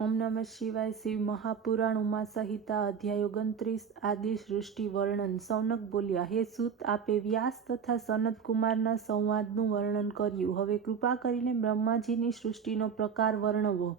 ઓમ નમઃ શિવાય। શિવ મહાપુરાણ ઉમા સંહિતા અધ્યાય 29 આદિ સૃષ્ટિ વર્ણન। સૌનક બોલ્યા, હે સૂત, આપે વ્યાસ તથા સનત કુમારના સંવાદનું વર્ણન કર્યું। હવે કૃપા કરીને બ્રહ્માજીની સૃષ્ટિનો પ્રકાર વર્ણવો।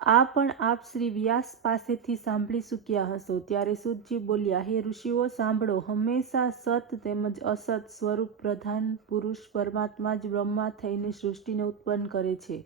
આ પણ આપ શ્રી વ્યાસ પાસેથી સાંભળી ચૂક્યા હશો। ત્યારે સૂતજી બોલ્યા, હે ઋષિઓ સાંભળો। હંમેશા સત તેમજ અસત સ્વરૂપ પ્રધાન પુરુષ પરમાત્મા જ બ્રહ્મા થઈને સૃષ્ટિને ઉત્પન્ન કરે છે।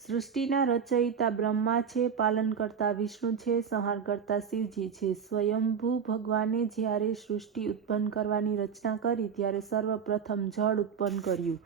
સૃષ્ટિના રચયિતા બ્રહ્મા છે, પાલન કરતા વિષ્ણુ છે, સંહાર કરતા શિવજી છે। સ્વયંભૂ ભગવાને જ્યારે સૃષ્ટિ ઉત્પન્ન કરવાની રચના કરી ત્યારે સર્વપ્રથમ જળ ઉત્પન્ન કર્યું।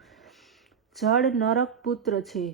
જળ નરક પુત્ર છે,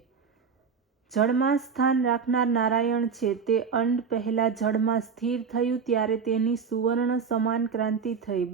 જળમાં સ્થાન રાખનાર નારાયણ છે। તે અંડ પહેલા જળમાં સ્થિર થયું ત્યારે તેની સુવર્ણ સમાન ક્રાંતિ થઈ।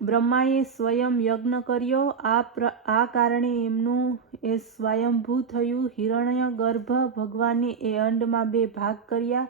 બ્રહ્માએ સ્વયં યજ્ઞ કર્યો, આ કારણે એમનું એ સ્વયંભૂ થયું। હિરણ્યગર્ભ ભગવાને એ અંડમાં બે ભાગ કર્યા,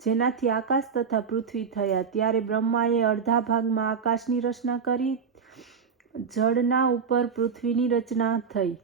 જેનાથી આકાશ તથા પૃથ્વી થયા। ત્યારે બ્રહ્માએ અડધા ભાગમાં આકાશની રચના કરી, જળના ઉપર પૃથ્વીની રચના થઈ।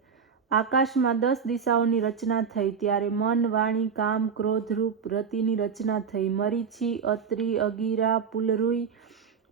આકાશમાં 10 દિશાઓની રચના થઈ। ત્યારે મન, વાણી, કામ, ક્રોધ રૂપ રતિની રચના થઈ। મરીચી, અત્રિ, અગિરા, પુલરુઈ,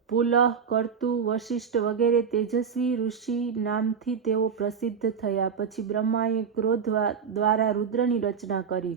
પુલહ, કર્તુ, વશિષ્ઠ વગેરે તેજસ્વી ઋષિ નામથી તેઓ પ્રસિદ્ધ થયા। પછી બ્રહ્માએ ક્રોધ દ્વારા રુદ્રની રચના કરી।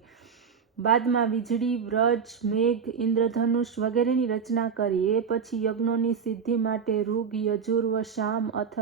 બાદમાં વીજળી, વ્રજ, મેઘ, ઇન્દ્રધનુષ વગેરેની રચના કરી। એ પછી યજ્ઞોની સિદ્ધિ માટે ઋગ, યજુર્, સામ, અથર્વ